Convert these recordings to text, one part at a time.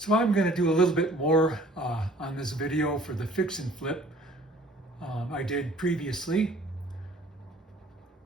So I'm going to do a little bit more on this video for the fix and flip I did previously.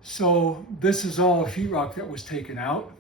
So this is all sheetrock that was taken out,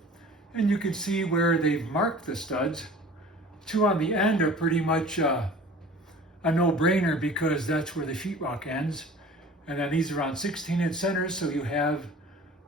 and you can see where they've marked the studs. Two on the end are pretty much a no-brainer because that's where the sheetrock ends, and then these are on 16-inch centers, so you have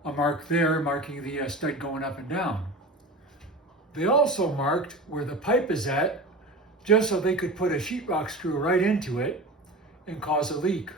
a mark there marking the stud going up and down. They also marked where the pipe is at, just so they could put a sheetrock screw right into it and cause a leak.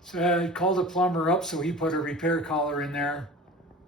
So I called a plumber up, so he put a repair collar in there.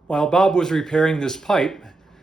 While Bob was repairing this pipe,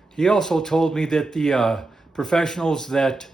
he also told me that the professionals that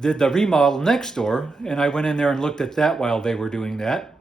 did the remodel next door, and I went in there and looked at that while they were doing that.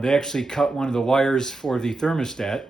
They actually cut one of the wires for the thermostat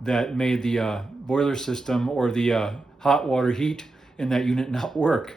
that made the boiler system or the hot water heat in that unit not work.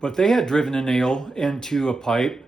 But they had driven a nail into a pipe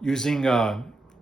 using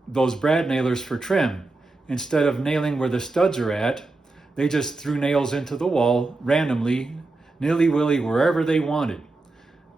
those brad nailers for trim. Instead of nailing where the studs are at, they just threw nails into the wall randomly, nilly-willy, wherever they wanted.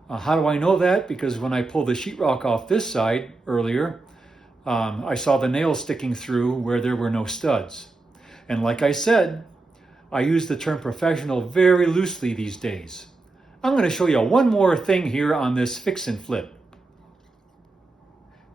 How do I know that? Because when I pulled the sheetrock off this side earlier, I saw the nails sticking through where there were no studs. And like I said, I use the term professional very loosely these days. I'm going to show you one more thing here on this fix and flip.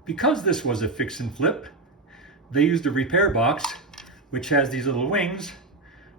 Because this was a fix and flip, they used a repair box, which has these little wings.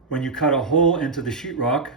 When you cut a hole into the sheetrock,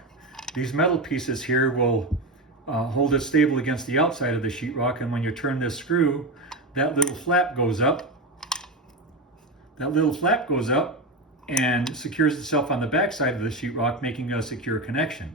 these metal pieces here will hold it stable against the outside of the sheetrock, and when you turn this screw, that little flap goes up. That little flap goes up and secures itself on the back side of the sheetrock, making a secure connection.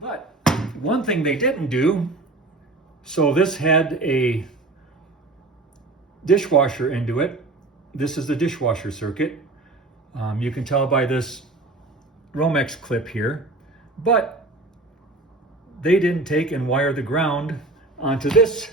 But one thing they didn't do, so this had a dishwasher into it. This is the dishwasher circuit. You can tell by this Romex clip here, but they didn't take and wire the ground onto this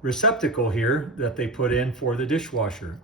receptacle here that they put in for the dishwasher.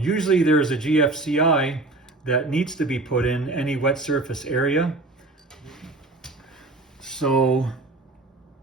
Usually there's a GFCI that needs to be put in any wet surface area. So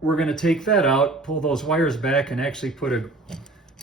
we're going to take that out, pull those wires back, and actually put a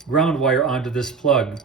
ground wire onto this plug.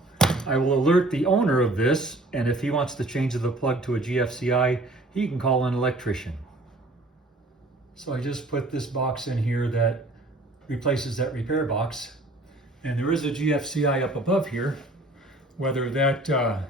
I will alert the owner of this, and if he wants to change the plug to a GFCI, he can call an electrician. So I just put this box in here that replaces that repair box, and there is a GFCI up above here. Whether that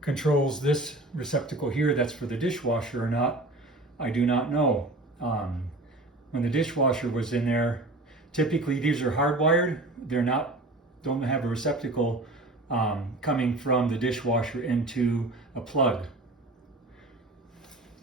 controls this receptacle here that's for the dishwasher or not, I do not know. When the dishwasher was in there, typically these are hardwired. Don't have a receptacle coming from the dishwasher into a plug.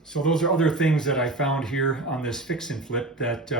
So those are other things that I found here on this fix and flip that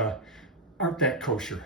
aren't that kosher.